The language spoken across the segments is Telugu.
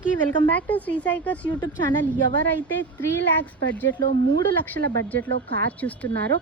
అందరికీ welcome back to Sri Sai cars YouTube channel. ఎవరైతే 3 lakhs బడ్జెట్లో 3 లక్షల బడ్జెట్లో కార్ చూస్తున్నారో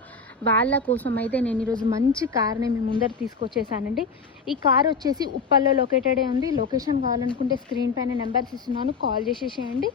వాళ్ళ కోసం అయితే నేను ఈరోజు మంచి కార్ని మీ ముందర తీసుకొచ్చేసానండి. ఈ కార్ వచ్చేసి ఉప్పల్లో లొకేటెడే ఉంది. లొకేషన్ కావాలనుకుంటే స్క్రీన్ పైన నెంబర్స్ ఇస్తున్నాను, కాల్ చేసేసేయండి.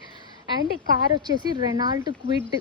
అండ్ ఈ కార్ వచ్చేసి రెనాల్ట్ క్విడ్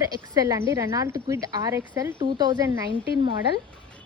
RXL అండి. Renault quid RXL 2019 model.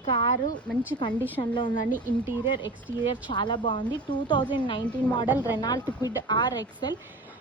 Car మంచి కండిషన్లో ఉందండి. ఇంటీరియర్ ఎక్స్టీరియర్ చాలా బాగుంది. 2019 model Renault quid RXL.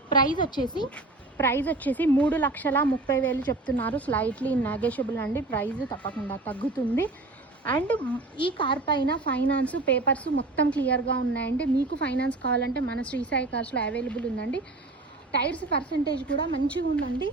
Price వచ్చేసి 3,30,000 చెప్తున్నారు. స్లైట్లీ నెగోషియబుల్ అండి. ప్రైస్ తప్పకుండా తగ్గుతుంది. అండ్ ఈ కార్ పైన ఫైనాన్స్ పేపర్స్ మొత్తం క్లియర్గా ఉన్నాయండి. మీకు ఫైనాన్స్ కావాలంటే మన శ్రీ సాయి కార్స్లో అవైలబుల్ ఉందండి. టైర్స్ పర్సంటేజ్ కూడా మంచిగా ఉందండి.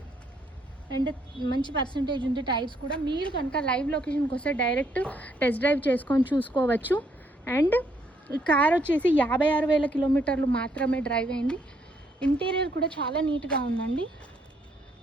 అండ్ మంచి పర్సంటేజ్ ఉంది టైర్స్ కూడా. మీరు కనుక లైవ్ లొకేషన్కి వస్తే డైరెక్ట్ టెస్ట్ డ్రైవ్ చేసుకొని చూసుకోవచ్చు. అండ్ ఈ కార్ వచ్చేసి 56,000 కిలోమీటర్లు మాత్రమే డ్రైవ్ అయింది. ఇంటీరియర్ కూడా చాలా నీట్గా ఉందండి.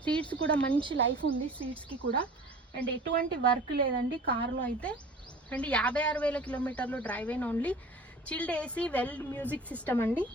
సీట్స్ కూడా మంచి లైఫ్ ఉంది సీట్స్కి కూడా. అండ్ ఎటువంటి వర్క్ లేదండి కార్లో అయితే. అండ్ 56,000 కిలోమీటర్లు డ్రైవ్ అయిన ఓన్లీ. చిల్డ్ ఏసీ వెల్డ్ మ్యూజిక్ సిస్టమ్ అండి.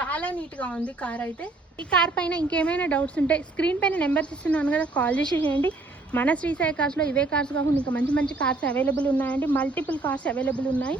చాలా నీట్గా ఉంది కార్ అయితే. ఈ కార్ పైన ఇంకేమైనా డౌట్స్ ఉంటే స్క్రీన్ పైన నెంబర్స్ ఇస్తున్నాను కదా, కాల్ చేసి చేయండి. మన శ్రీ సాయి కార్స్లో ఇవే కార్స్ కాకుండా ఇంకా మంచి మంచి కార్స్ అవైలబుల్ ఉన్నాయండి. మల్టిపుల్ కార్స్ అవైలబుల్ ఉన్నాయి.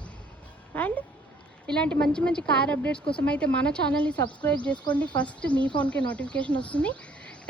అండ్ ఇలాంటి మంచి మంచి కార్ అప్డేట్స్ కోసం అయితే మన ఛానల్ని సబ్స్క్రైబ్ చేసుకోండి. ఫస్ట్ మీ ఫోన్కి నోటిఫికేషన్ వస్తుంది.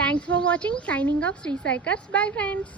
Thanks for watching. Signing off Sri Sai cars. Bye friends.